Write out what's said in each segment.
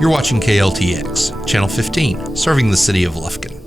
You're watching KLTX, Channel 15, serving the city of Lufkin.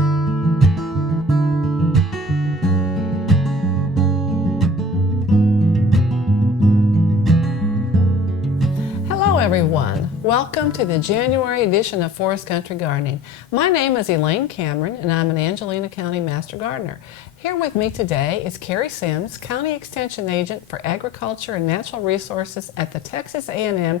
Everyone, welcome to the January edition of Forest Country Gardening. My name is Elaine Cameron and I'm an Angelina County Master Gardener. Here with me today is Cary Sims, County Extension Agent for Agriculture and Natural Resources at the Texas A&M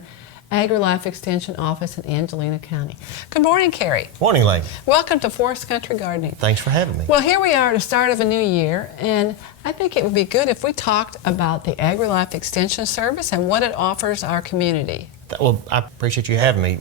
AgriLife Extension Office in Angelina County. Good morning, Cary. Morning, Elaine. Welcome to Forest Country Gardening. Thanks for having me. Well, here we are at the start of a new year, and I think it would be good if we talked about the AgriLife Extension Service and what it offers our community. Well, I appreciate you having me.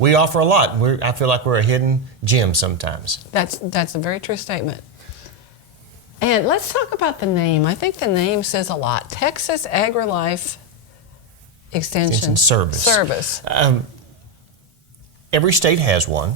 We offer a lot. I feel like we're a hidden gem sometimes. That's a very true statement. And let's talk about the name. I think the name says a lot. Texas AgriLife Extension Service. Every state has one.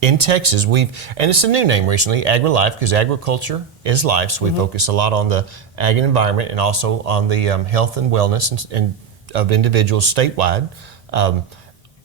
In Texas, and it's a new name recently, AgriLife, because agriculture is life, so we focus a lot on the ag and environment and also on the health and wellness and of individuals statewide.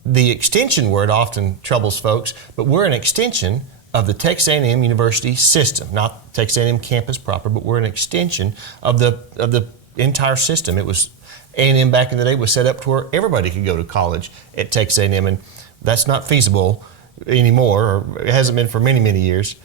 The extension word often troubles folks, but we're an extension of the Texas A&M University system, not Texas A&M campus proper, but we're an extension of the entire system. It was A&M back in the day was set up to where everybody could go to college at Texas A&M, and that's not feasible anymore, or it hasn't been for many, many years.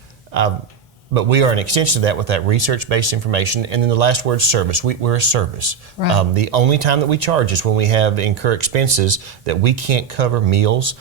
But we are an extension of that with that research-based information. And then the last word, service. We're a service. Right. The only time that we charge is when we incur expenses that we can't cover, meals,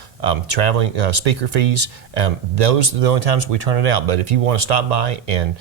traveling, speaker fees. Those are the only times we turn it out. But if you want to stop by and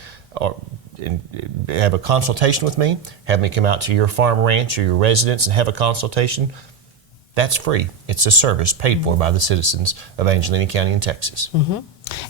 have a consultation with me, have me come out to your farm, ranch, or your residence and have a consultation, that's free. It's a service paid for by the citizens of Angelina County in Texas.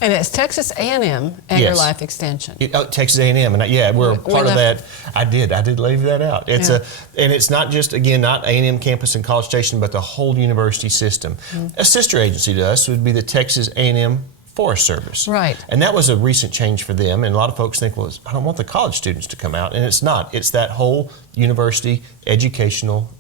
And it's Texas A&M AgriLife Extension. Texas A&M, and we're a part of that. I did leave that out. It's and it's not just, again, not A&M campus and College Station, but the whole university system. A sister agency to us would be the Texas A&M Forest Service. Right. And that was a recent change for them, and a lot of folks think, well, I don't want the college students to come out, and it's not. It's that whole university, educational,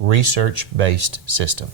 research-based system.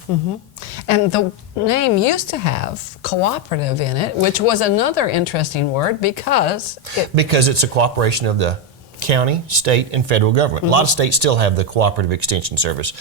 And the name used to have cooperative in it, which was another interesting word because it's a cooperation of the county, state, and federal government. A lot of states still have the Cooperative Extension Service.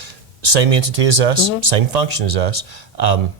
Same entity as us, same function as us. And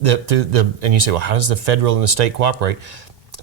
you say, well, how does the federal and the state cooperate?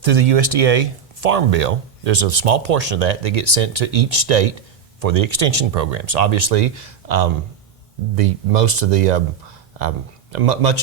Through the USDA Farm Bill, there's a small portion of that gets sent to each state for the extension programs. Obviously, much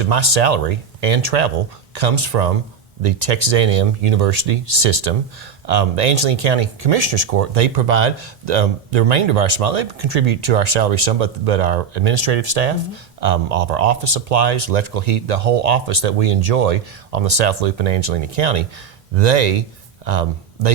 of my salary and travel comes from the Texas A&M University system. The Angelina County Commissioners Court, they provide the remainder of our smile. They contribute to our salary some, but our administrative staff, all of our office supplies, electrical heat, the whole office that we enjoy on the South Loop in Angelina County, they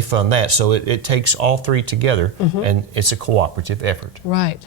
fund that. So it takes all three together, and it's a cooperative effort. Right.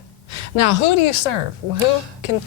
Now, who do you serve? Who can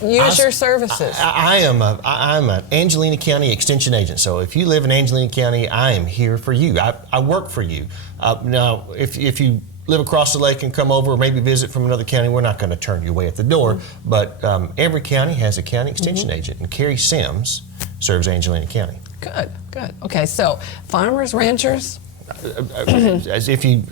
use your services? I'm an Angelina County Extension Agent. So if you live in Angelina County, I am here for you. I work for you. Now, if you live across the lake and come over or maybe visit from another county, we're not going to turn you away at the door. But every county has a county extension agent, and Cary Sims serves Angelina County. Good, good. Okay, so farmers, ranchers? As if you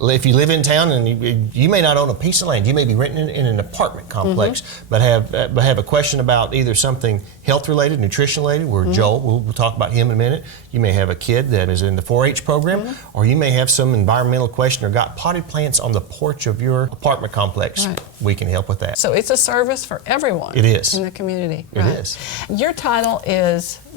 live in town and you may not own a piece of land, you may be renting in an apartment complex, but have a question about either something health related, nutrition related, where Joel, we'll talk about him in a minute. You may have a kid that is in the 4-H program, or you may have some environmental question or got potted plants on the porch of your apartment complex. Right. We can help with that. So it's a service for everyone. It is. In the community. It is. Your title is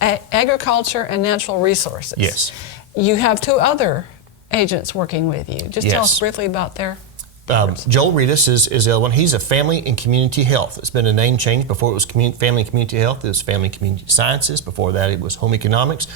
Agriculture and Natural Resources. Yes. You have two other agents working with you. Just tell us briefly about their Joel Reedus is the other one. He's a family and community health. It's been a name change. Before it was family and community health, it was family and community sciences. Before that, it was home economics.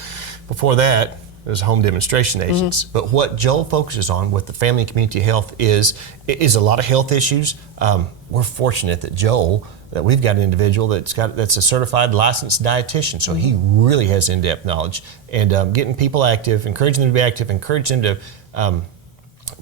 Before that, it was home demonstration agents. But what Joel focuses on with the family and community health is a lot of health issues. We're fortunate that we've got an individual that's a certified licensed dietitian, so he really has in-depth knowledge. And getting people active, encouraging them to be active, encouraging them to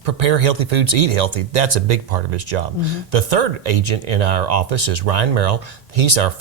prepare healthy foods, eat healthy, that's a big part of his job. The third agent in our office is Ryan Merrill. He's our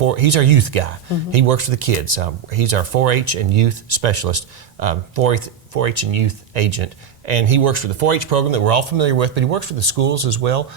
youth guy. He works with the kids. He's our 4-H and youth specialist, 4-H and youth agent. And he works for the 4-H program that we're all familiar with, but he works for the schools as well.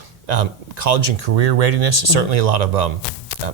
College and career readiness, certainly a lot of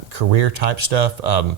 career type stuff. Where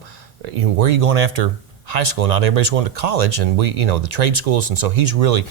are you going after high school? Not everybody's going to college, and the trade schools, and so he's really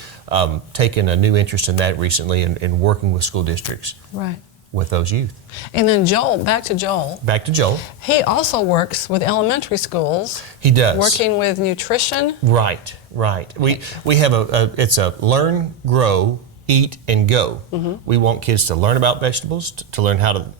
taken a new interest in that recently in working with school districts. Right. With those youth. And then back to Joel. He also works with elementary schools. He does. Working with nutrition. Right. We have it's a learn, grow, eat, and go. We want kids to learn about vegetables, to learn how to,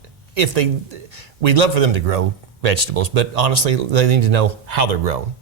we'd love for them to grow vegetables, but honestly, they need to know how they're grown.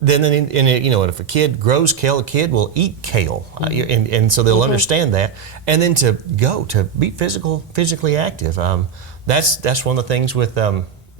Then, if a kid grows kale, a kid will eat kale, and so they'll understand that. And then to be physically active. That's one of the things with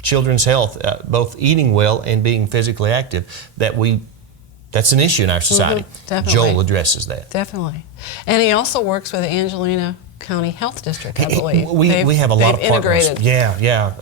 children's health, both eating well and being physically active, that's an issue in our society. Definitely. Joel addresses that. Definitely. And he also works with the Angelina County Health District, I believe. We have a lot of partners. Integrated. Yeah.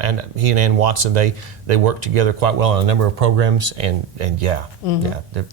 And he and Ann Watson, they work together quite well on a number of programs, and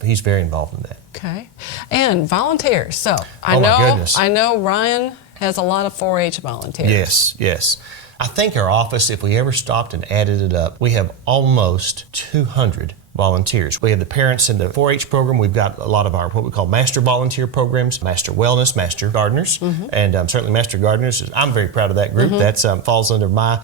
he's very involved in that. Okay. And volunteers. So I know Ryan has a lot of 4-H volunteers. Yes. I think our office, if we ever stopped and added it up, we have almost 200 volunteers. We have the parents in the 4-H program. We've got a lot of our what we call master volunteer programs, master wellness, master gardeners, and certainly master gardeners. I'm very proud of that group. That falls under my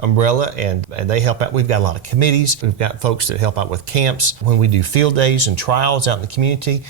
umbrella, and they help out. We've got a lot of committees. We've got folks that help out with camps. When we do field days and trials out in the community,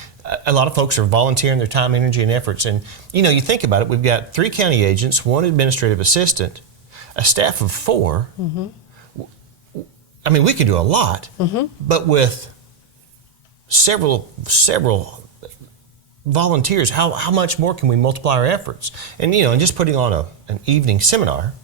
a lot of folks are volunteering their time, energy, and efforts. And you think about it, we've got 3 county agents, 1 administrative assistant, a staff of 4. I mean, we could do a lot, but with several volunteers, how much more can we multiply our efforts? And and just putting on an evening seminar,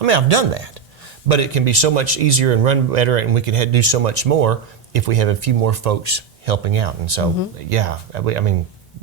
I mean, I've done that, but it can be so much easier and run better, and we can do so much more if we have a few more folks helping out. And so,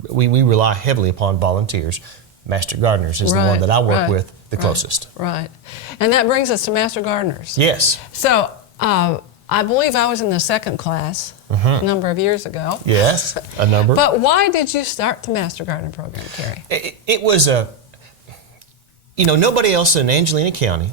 we rely heavily upon volunteers. Master gardeners is the one that I work with the closest. Right. And that brings us to master gardeners. Yes. So, I believe I was in the 2nd class a number of years ago. Yes, a number. But why did you start the Master Gardener program, Cary? It was nobody else in Angelina County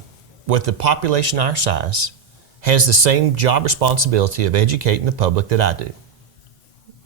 with the population our size has the same job responsibility of educating the public that I do.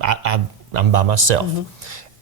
I'm by myself.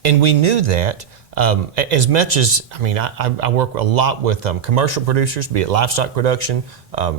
And we knew that as much as, I work a lot with commercial producers, be it livestock production,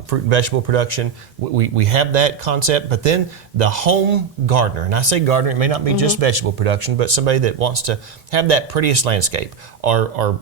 fruit and vegetable production. We have that concept, but then the home gardener, and I say gardener, it may not be just vegetable production, but somebody that wants to have that prettiest landscape, or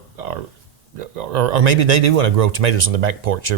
maybe they do want to grow tomatoes on the back porch.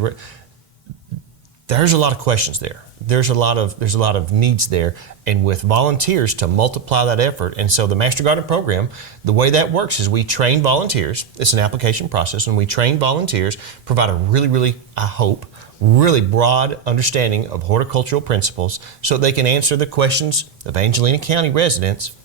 There's a lot of questions there. There's a lot of needs there, and with volunteers to multiply that effort. And so the Master Gardener program, the way that works is we train volunteers. It's an application process, and we train volunteers, provide a really, I hope, really broad understanding of horticultural principles, so they can answer the questions of Angelina County residents.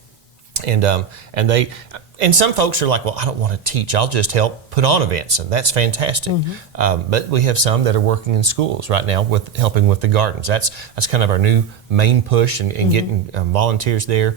And some folks are like, well, I don't want to teach. I'll just help put on events, and that's fantastic. But we have some that are working in schools right now with helping with the gardens. That's kind of our new main push, and getting volunteers there.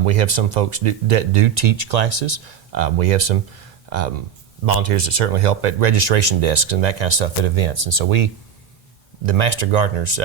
We have some folks that do teach classes. We have some volunteers that certainly help at registration desks and that kind of stuff at events. And so the Master Gardeners,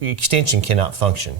Extension cannot function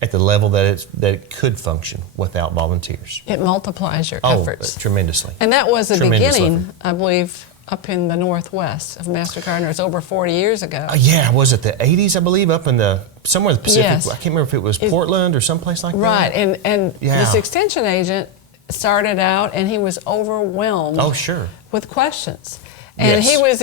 at the level that it could function without volunteers. It multiplies your efforts. Tremendously. And that was the beginning, I believe, up in the Northwest of Master Gardeners over 40 years ago. Was it the 80s, I believe, up in somewhere in the Pacific? Yes. I can't remember if it was Portland or someplace like that. Right, and this extension agent started out, and he was overwhelmed. Oh, sure. With questions. And Yes. he was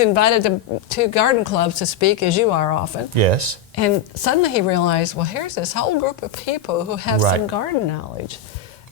invited to garden clubs to speak, as you are often. Yes. And suddenly he realized, well, here's this whole group of people who have Right. some garden knowledge.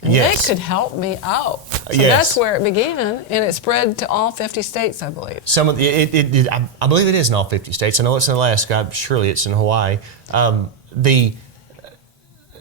And Yes. they could help me out. So Yes. that's where it began, and it spread to all 50 states, I believe. Some of the, I believe it is in all 50 states. I know it's in Alaska. Surely it's in Hawaii.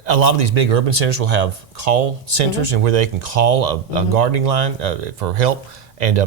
A lot of these big urban centers will have call centers, and where they can call a gardening line for help, and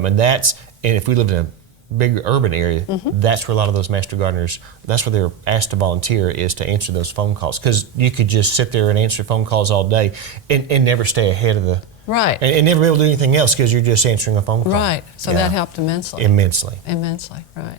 if we live in a big urban area, that's where a lot of those master gardeners, that's where they're asked to volunteer, is to answer those phone calls, because you could just sit there and answer phone calls all day and never stay ahead of the Right. and never be able to do anything else because you're just answering a phone call. Right. So Yeah. that helped immensely. Immensely. Immensely, right.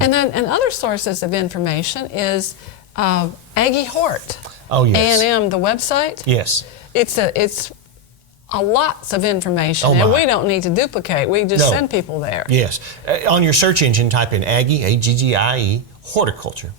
And then and other sources of information is Aggie Hort. Oh, yes. A&M, the website. Yes. It's a lots of information, Oh, and my. we don't need to duplicate. We just No. send people there. Yes. On your search engine, type in Aggie, A-G-G-I-E, horticulture,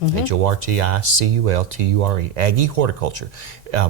H-O-R-T-I-C-U-L-T-U-R-E, Aggie horticulture.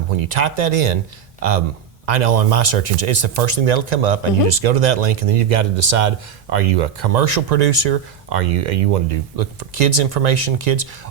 When you type that in, I know on my search engine, it's the first thing that'll come up, and you just go to that link, and then you've got to decide: are you a commercial producer? Are you want to look for kids information,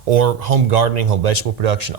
or home gardening, home vegetable production?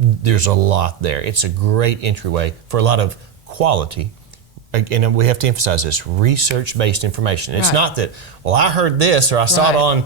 There's a lot there. It's a great entryway for a lot of quality. And we have to emphasize this: research-based information. It's Right. not that, well, I heard this or I saw it Right. on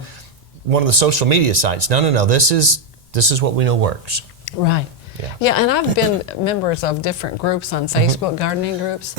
one of the social media sites. No. This is what we know works. Right. Yeah. Yeah, and I've been members of different groups on Facebook, gardening groups,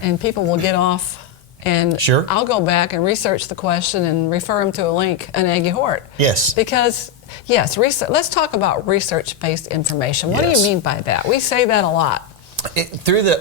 and people will get off, and Sure. I'll go back and research the question and refer them to a link, an Aggie Hort. Yes. Because, yes, let's talk about research-based information. What do Yes. you mean by that? We say that a lot.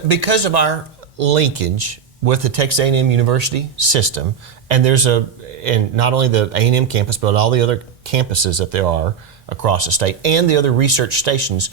Because of our linkage with the Texas A&M University system, and and not only the A&M campus, but all the other campuses that there are across the state, and the other research stations,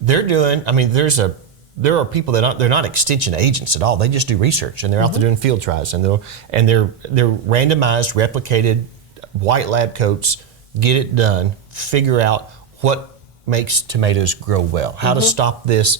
they're doing. I mean, there are people they're not extension agents at all. They just do research, and they're out there doing field trials, and they're randomized, replicated, white lab coats, get it done, figure out what makes tomatoes grow well, how to stop this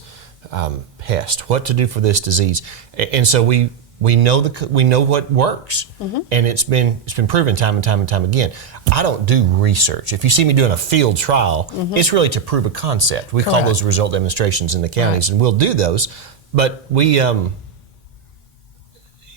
pest, what to do for this disease, and so we know what works, and it's been proven time and time again. I don't do research. If you see me doing a field trial, it's really to prove a concept. We call Correct. those result demonstrations in the counties, and we'll do those. But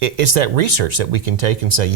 it's that research that we can take and say,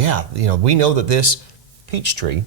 we know that this peach tree.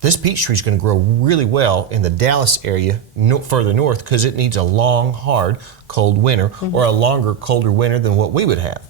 This peach tree is going to grow really well in the Dallas area further north because it needs a long, hard, cold winter or a longer, colder winter than what we would have.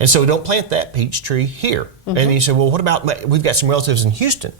And so don't plant that peach tree here. And you say, well, what about, we've got some relatives in Houston.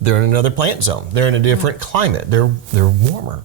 They're in another plant zone. They're in a different climate. They're warmer.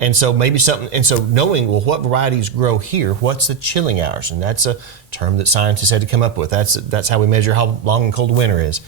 And so knowing, well, what varieties grow here, what's the chilling hours? And that's a term that scientists had to come up with. That's how we measure how long and cold winter is.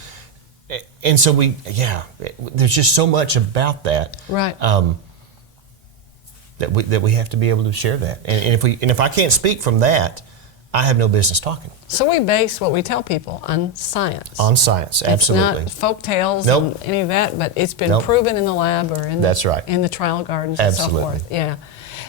And so there's just so much about that, Right. That we have to be able to share that. And if I can't speak from that, I have no business talking. So we base what we tell people on science. On science, absolutely. It's not folk tales Nope. and any of that, but it's been Nope. proven in the lab or in That's right. in the trial gardens Absolutely. and so forth. Yeah.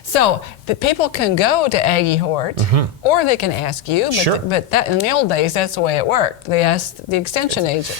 So the people can go to Aggie Hort, or they can ask you. But, Sure. but that in the old days, that's the way it worked. They asked the extension agent.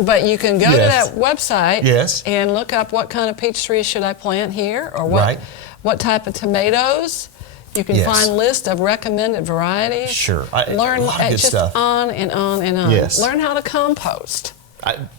But you can go to Yes. that website Yes. and look up what kind of peach trees should I plant here, or Right. what type of tomatoes. You can Yes. find lists of recommended varieties. Sure. Learn a lot of good just stuff. on and on and on. Yes. Learn how to compost.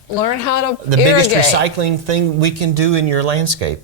Learn how to The irrigate. biggest recycling thing we can do in your landscape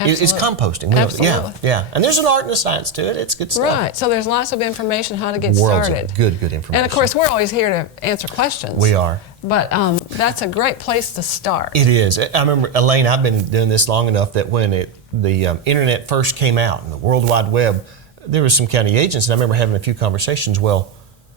is Absolutely. composting. Absolutely. Yeah. And there's an art and a science to it. It's good stuff. Right. So there's lots of information how to get Worlds started. of good information. And of course, we're always here to answer questions. We are. But that's a great place to start. It is. I remember, Elaine, I've been doing this long enough that when the internet first came out and the World Wide Web, there were some county agents, and I remember having a few conversations. Well,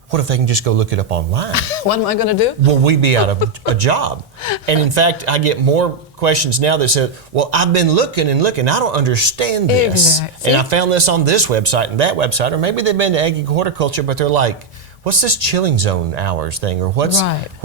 what if they can just go look it up online? What am I going to do? Will we be out of a job? And in fact, I get more questions now that say, well, I've been looking and looking. I don't understand this. Exactly. And I found this on this website and that website. Or maybe they've been to Aggie Horticulture, but they're like, what's this chilling zone hours thing? Or what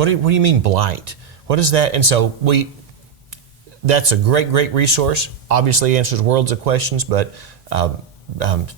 do you mean blight? What is that? And so that's a great resource. Obviously answers worlds of questions, but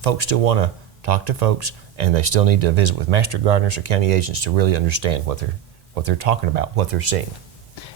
folks still want talk to folks, and they still need to visit with master gardeners or county agents to really understand what they're talking about, what they're seeing.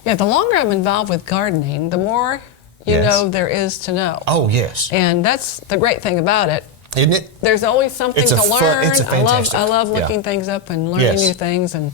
Yeah, the longer I'm involved with gardening, the more you know there is to know. Oh, yes. And that's the great thing about it. Isn't it? There's always something to learn. It's a fantastic. I love looking things up and learning new things and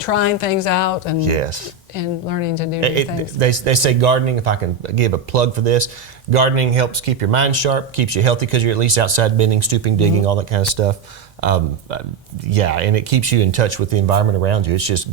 trying things out and learning to do new things. They say gardening, if I can give a plug for this, gardening helps keep your mind sharp, keeps you healthy because you're at least outside bending, stooping, digging, all that kind of stuff. And it keeps you in touch with the environment around you. It's just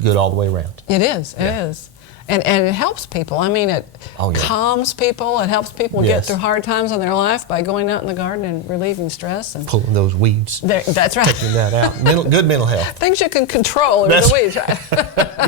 good all the way around. It is. It is. And it helps people. I mean, it calms people. It helps people get through hard times in their life by going out in the garden and relieving stress. And pulling those weeds. That's right. Taking that out. Good mental health. Things you can control over the weeds, right?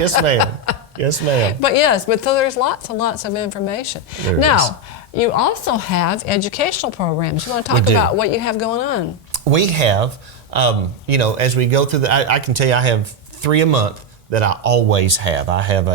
Yes, ma'am. Yes, ma'am. But so there's lots and lots of information. Now, you also have educational programs. You want to talk about what you have going on? We have, as we go through I can tell you I have 3 a month that I always have. I have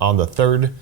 on the third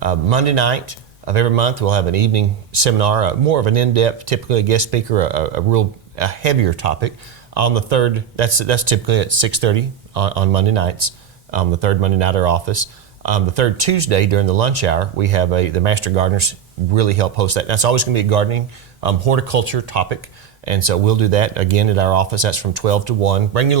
Monday night of every month, we'll have an evening seminar, more of an in-depth, typically a guest speaker, a heavier topic. On the third, that's typically at 6:30 on Monday nights, the third Monday night at our office. The third Tuesday during the lunch hour, we have the Master Gardeners really help host that. That's always going to be a gardening, horticulture topic. And so we'll do that again at our office. That's from 12 to 1. Bring your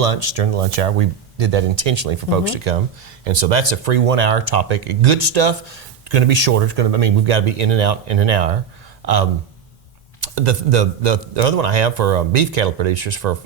lunch during the lunch hour. We did that intentionally for folks to come. And so that's a free 1 hour topic. Good stuff. It's going to be shorter. We've got to be in and out in an hour. The other one I have for beef cattle producers, for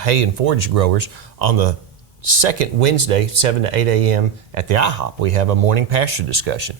hay and forage growers, on the second Wednesday, 7 to 8 a.m. at the IHOP, we have a morning pasture discussion.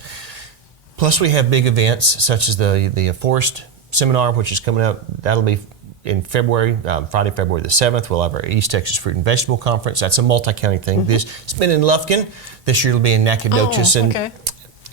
Plus we have big events such as the forest seminar, which is coming up. That'll be in February, Friday, February the 7th. We'll have our East Texas Fruit and Vegetable Conference. That's a multi-county thing. It's been in Lufkin. This year it'll be in Nacogdoches. And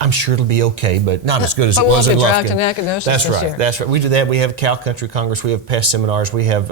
I'm sure it'll be okay, but not as good as it was in Lufkin. But we'll be dragged to Nacogdoches this year. That's right. We do that. We have Cow Country Congress. We have pest seminars. We have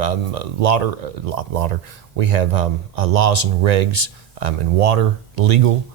we have laws and regs and water legal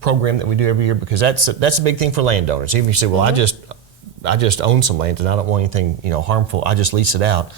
program that we do every year, because that's a big thing for landowners. Even if you say, well, I just own some land and I don't want anything harmful, I just lease it out.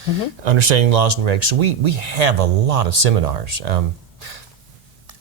Understanding laws and regs. So we have a lot of seminars.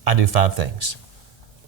I do 5 things.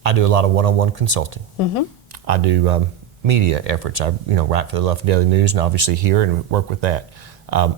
I do a lot of one-on-one consulting. I do media efforts. I write for the Lufkin Daily News and obviously here and work with that.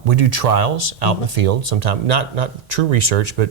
We do trials out in the field. Sometimes not true research, but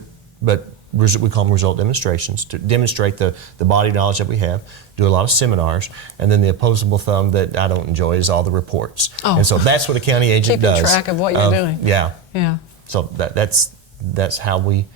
we call them result demonstrations to demonstrate the body knowledge that we have. Do a lot of seminars, and then the opposable thumb that I don't enjoy is all the reports. And so that's what a county agent does. Keeping track of what you're doing. Yeah. So that's how we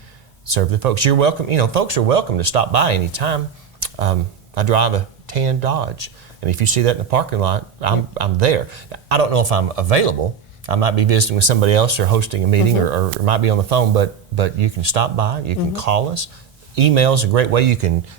serve the folks. You're welcome. Folks are welcome to stop by anytime. I drive a tan Dodge, and if you see that in the parking lot, I'm there. I don't know if I'm available. I might be visiting with somebody else or hosting a meeting or might be on the phone, but you can stop by, you can call us. Email is a great way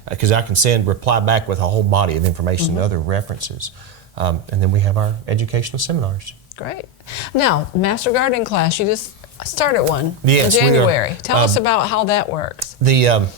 because I can reply back with a whole body of information and other references. And then we have our educational seminars. Great. Now, Master Gardening class, you just started one in January. Tell us about how that works. We have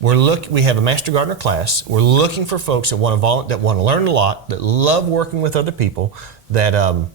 a Master Gardener class. We're looking for folks that want to learn a lot, that love working with other people, that'll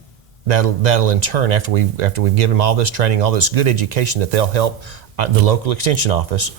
in turn, after we've given them all this training, all this good education, that they'll help the local extension office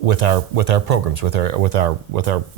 with our programs, with our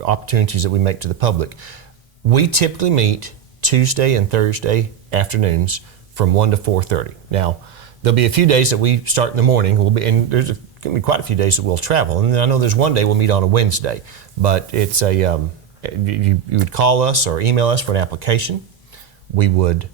opportunities that we make to the public. We typically meet Tuesday and Thursday afternoons from 1 to 4:30. Now, there'll be a few days that we start in the morning. And there's going to be quite a few days that we'll travel. And then I know there's one day we'll meet on a Wednesday. But it's you would call us or email us for an application. We would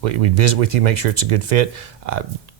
we'd visit with you, make sure it's a good fit.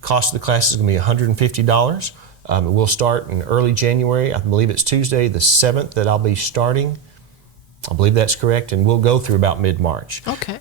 Cost of the class is going to be $150. We'll start in early January. I believe it's Tuesday the 7th that I'll be starting. I believe that's correct, and we'll go through about mid-March. Okay.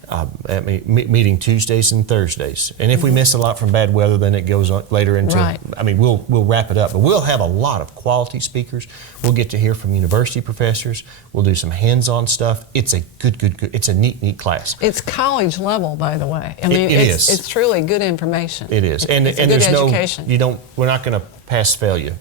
Meeting Tuesdays and Thursdays, and if we miss a lot from bad weather, then it goes on later into. Right. We'll wrap it up, but we'll have a lot of quality speakers. We'll get to hear from university professors. We'll do some hands-on stuff. It's a good. It's a neat class. It's college level, by the way. It is. It's truly good information. It is, and there's education. We're not going to pass-fail you.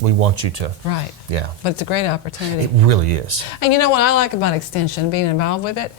We want you to. Right. Yeah. But it's a great opportunity. It really is. And you know what I like about Extension, being involved with it?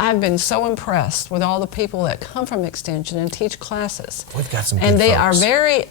I've been so impressed with all the people that come from Extension and teach classes. We've got some good and they folks. are very,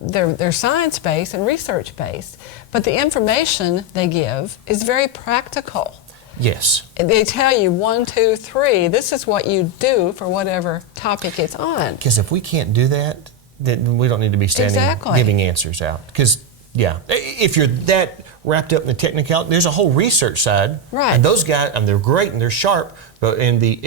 they're science-based and research-based, but the information they give is very practical. Yes. They tell you 1, 2, 3, this is what you do for whatever topic it's on. Because if we can't do that, then we don't need to be standing giving answers out. Because, yeah, if you're that wrapped up in the technicality, there's a whole research side. Right. And those guys, they're great and they're sharp, but in the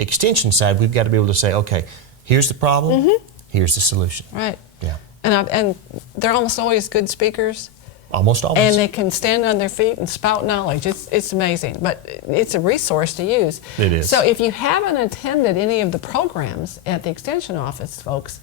extension side, we've got to be able to say, okay, here's the problem, here's the solution. Right. Yeah. And they're almost always good speakers. Almost always. And they can stand on their feet and spout knowledge. It's amazing, but it's a resource to use. It is. So if you haven't attended any of the programs at the Extension office, folks,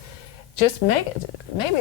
just maybe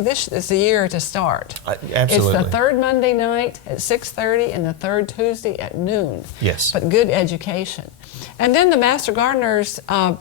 this is the year to start. Absolutely. It's the third Monday night at 6:30 and the third Tuesday at noon. Yes. But good education. And then the Master Gardeners,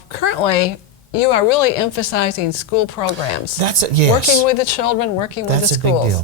currently, you are really emphasizing school programs. Yes. Working with the children, working with the schools. That's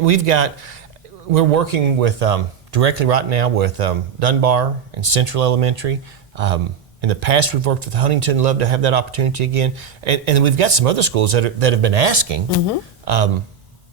a big deal. We're working with, directly right now with Dunbar and Central Elementary. In the past, we've worked with Huntington. Love to have that opportunity again. And we've got some other schools that have been asking.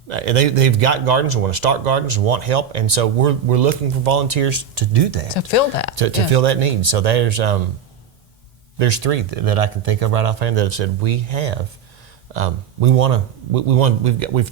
They've got gardens and want to start gardens and want help. And so we're looking for volunteers to do that. To fill that. To fill that need. So there's 3 that I can think of right offhand that have said we've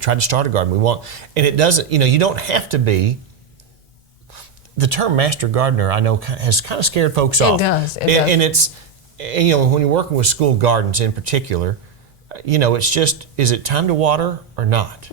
tried to start a garden. And it doesn't, you don't have to be. The term Master Gardener, I know, has kind of scared folks off. It does. And it's, when you're working with school gardens in particular, it's just, is it time to water or not?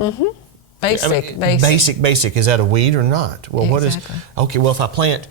Basic. Basic. Is that a weed or not? Well, Exactly. Okay, well, if I plant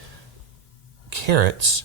carrots,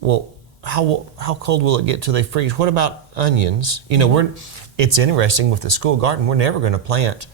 well, how cold will it get till they freeze? What about onions? It's interesting with the school garden, we're never going to plant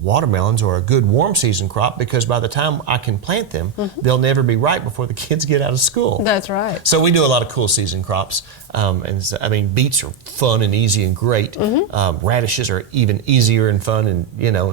watermelons or a good warm season crop because by the time I can plant them, they'll never be ripe before the kids get out of school. That's right. So we do a lot of cool season crops. Beets are fun and easy and great. Radishes are even easier and fun. And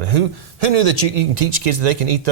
who knew that you can teach kids that they can eat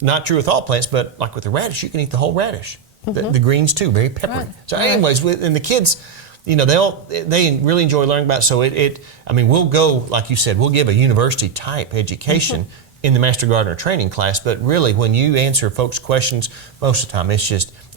not true with all plants, but like with the radish, you can eat the whole radish. The greens too, very peppery. Right. So anyways, and the kids, they really enjoy learning about it. So we'll go, like you said, we'll give a university type education in the Master Gardener training class, but really when you answer folks' questions, most of the time it's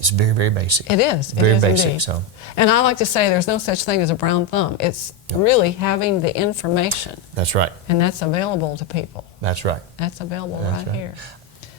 very, very basic. It is. Very basic. Indeed. So. And I like to say there's no such thing as a brown thumb. It's really having the information. That's right. And that's available to people. That's right. That's available That's right here.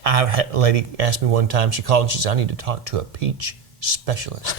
I had a lady asked me one time, she called and she said, I need to talk to a peach specialist.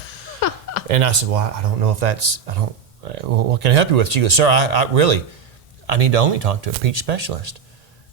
And I said, well, I don't know if what can I help you with? She goes, sir, I need to only talk to a peach specialist.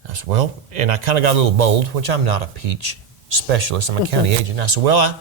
I said, well, and I kind of got a little bold, which I'm not a peach specialist, I'm a county agent. And I said, well,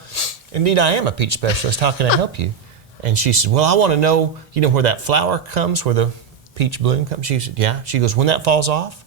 indeed I am a peach specialist, how can I help you? And she said, well, I want to know, where that flower comes, where the peach bloom comes? She said, yeah. She goes, when that falls off?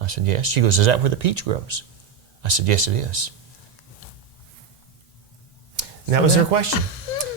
I said, yes. She goes, is that where the peach grows? I said, yes, it is. And that was her question.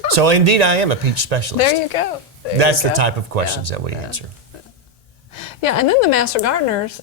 So indeed, I am a peach specialist. There you go. That's the type of questions that we answer. Yeah, and then the Master Gardeners,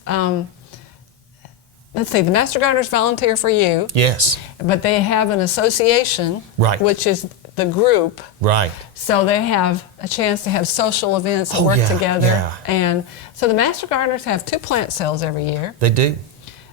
let's see, the Master Gardeners volunteer for you. Yes. But they have an association, right, which is the group. Right. So they have a chance to have social events and work together. Yeah. And so the Master Gardeners have 2 plant sales every year. They do.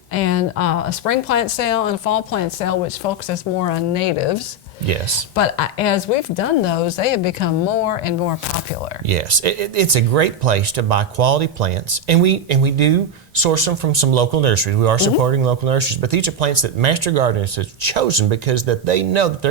And a spring plant sale and a fall plant sale, which focuses more on natives. Yes. But as we've done those, they have become more and more popular. Yes. It's a great place to buy quality plants. And we do source them from some local nurseries. We are supporting local nurseries. But these are plants that Master Gardeners have chosen because that they know that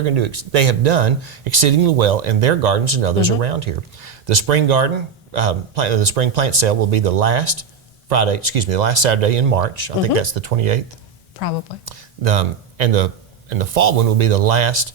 they have done exceedingly well in their gardens and others around here. The spring garden, the spring plant sale will be the last Saturday in March. I think that's the 28th. Probably. And the fall one will be the last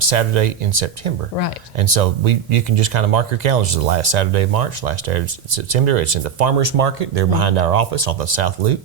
Saturday in September. Right. And so you can just kind of mark your calendars. The last Saturday of March, last Saturday of September. It's in the farmers market. They're behind our office on the South Loop,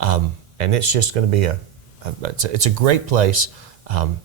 and it's just going to be it's a great place. And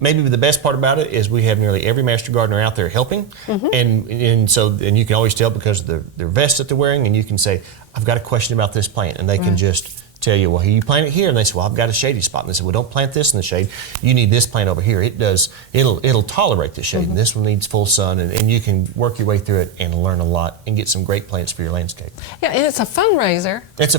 maybe the best part about it is we have nearly every Master Gardener out there helping, and you can always tell because of their vest that they're wearing, and you can say, I've got a question about this plant, and they can just tell you, well, you plant it here, and they say, well, I've got a shady spot, and they say, well, don't plant this in the shade. You need this plant over here. It'll tolerate the shade, and this one needs full sun, and you can work your way through it and learn a lot and get some great plants for your landscape. Yeah, and it's a fundraiser. It's a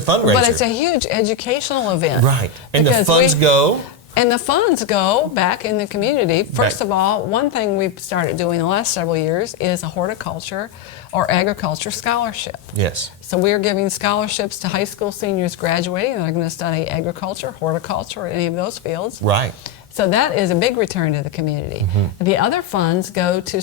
fundraiser, but it's a huge educational event. Right, and the funds go. And the funds go back in the community. First of all, one thing we've started doing the last several years is a horticulture or agriculture scholarship. Yes. So we're giving scholarships to high school seniors graduating that are going to study agriculture, horticulture, or any of those fields. Right. So that is a big return to the community. The other funds go to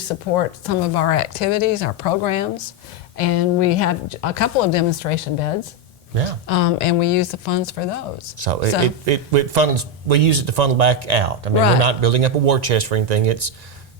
support some of our activities, our programs, and we have a couple of demonstration beds. Yeah. And we use the funds for those. So it funnels, we use it to funnel back out. I mean, we're not building up a war chest for anything. It's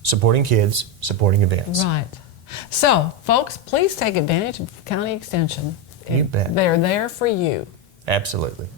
supporting kids, supporting events. Right. So, folks, please take advantage of County Extension. You bet. They're there for you. Absolutely.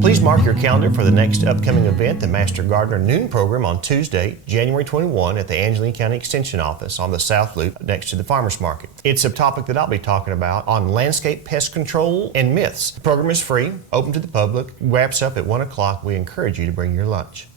Please mark your calendar for the next upcoming event, the Master Gardener Noon Program on Tuesday, January 21 at the Angelina County Extension Office on the South Loop next to the Farmers Market. It's a topic that I'll be talking about on landscape pest control and myths. The program is free, open to the public, wraps up at 1 o'clock. We encourage you to bring your lunch.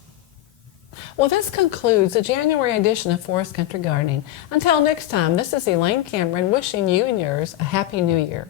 Well, this concludes the January edition of Forest Country Gardening. Until next time, this is Elaine Cameron wishing you and yours a Happy New Year.